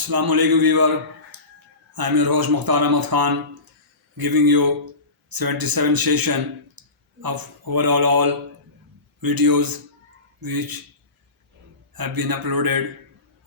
Assalamu alaikum viewer. I am your host Mukhtar Ahmed Khan, giving you 77 session of overall all videos which have been uploaded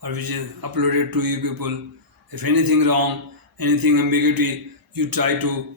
or which is uploaded to you people. If anything wrong, anything ambiguity, you try to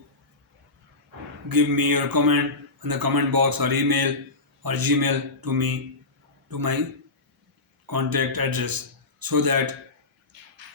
give me your comment in the comment box or email or Gmail to me, to my contact address, so that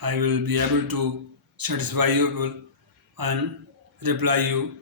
I will be able to satisfy you and reply you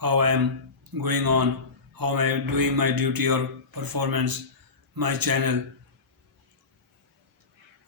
how I am going on, how I am doing my duty or performance, my channel.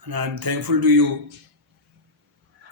And I am thankful to you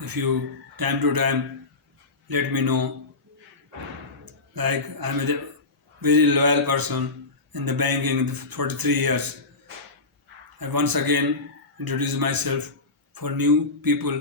if you time to time let me know. Like I am a very loyal person in the banking in the 43 years. I once again introduce myself for new people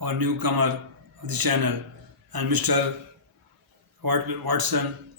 or newcomer of the channel, and Mr. Watson,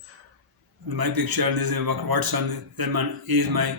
my picture, this is Watson, he is my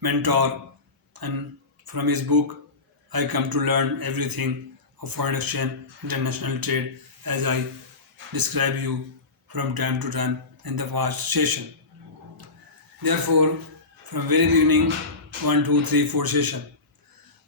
mentor, and from his book I come to learn everything of foreign exchange, international trade, as I describe you from time to time in the past session. Therefore, from very beginning, 1, 2, 3, 4 session.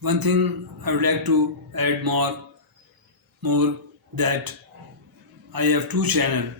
One thing I would like to add more that I have two channels,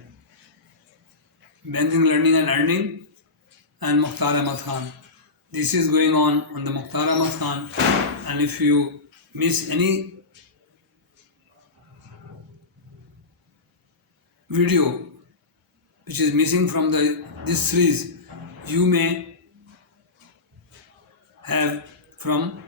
Banking, Learning and Earning and Mukhtar Ahmed Khan. This is going on the Mukhtar Ahmed Khan, and if you miss any video which is missing from this series, you may have from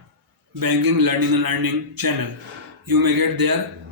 Banking, Learning and Earning channel. You may get there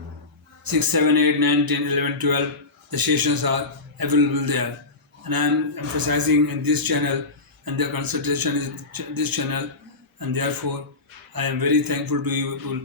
6, 7, 8, 9, 10, 11, 12. The sessions are available there. And I am emphasizing in this channel, and the consultation is this channel, and therefore I am very thankful to you people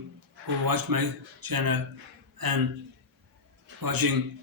who watched my channel and watching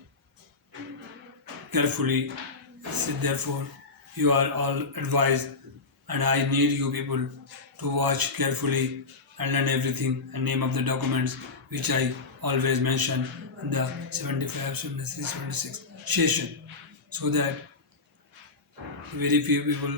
carefully. So therefore you are all advised, and I need you people to watch carefully and learn everything and name of the documents which I always mention in the 75, 73, 76 session, so that very few people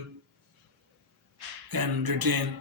can retain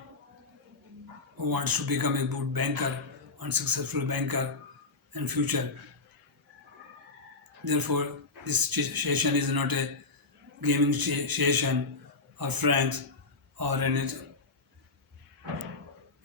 who wants to become a good banker, unsuccessful banker in future. Therefore, this session is not a gaming session or friends or an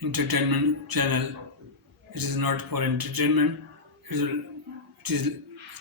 entertainment channel. It is not for entertainment. It is a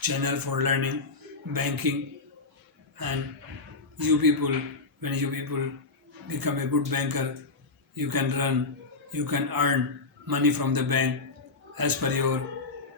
channel for learning, banking, and you people. When you people become a good banker, you can earn money from the bank as per your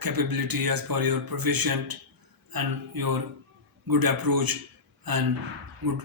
capability, as per your proficient and your good approach and good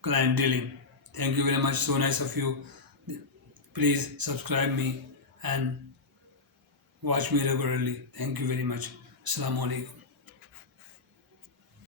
client dealing. Thank you very much. So nice of you. Please subscribe me and watch me regularly. Thank you very much. Assalamu alaikum.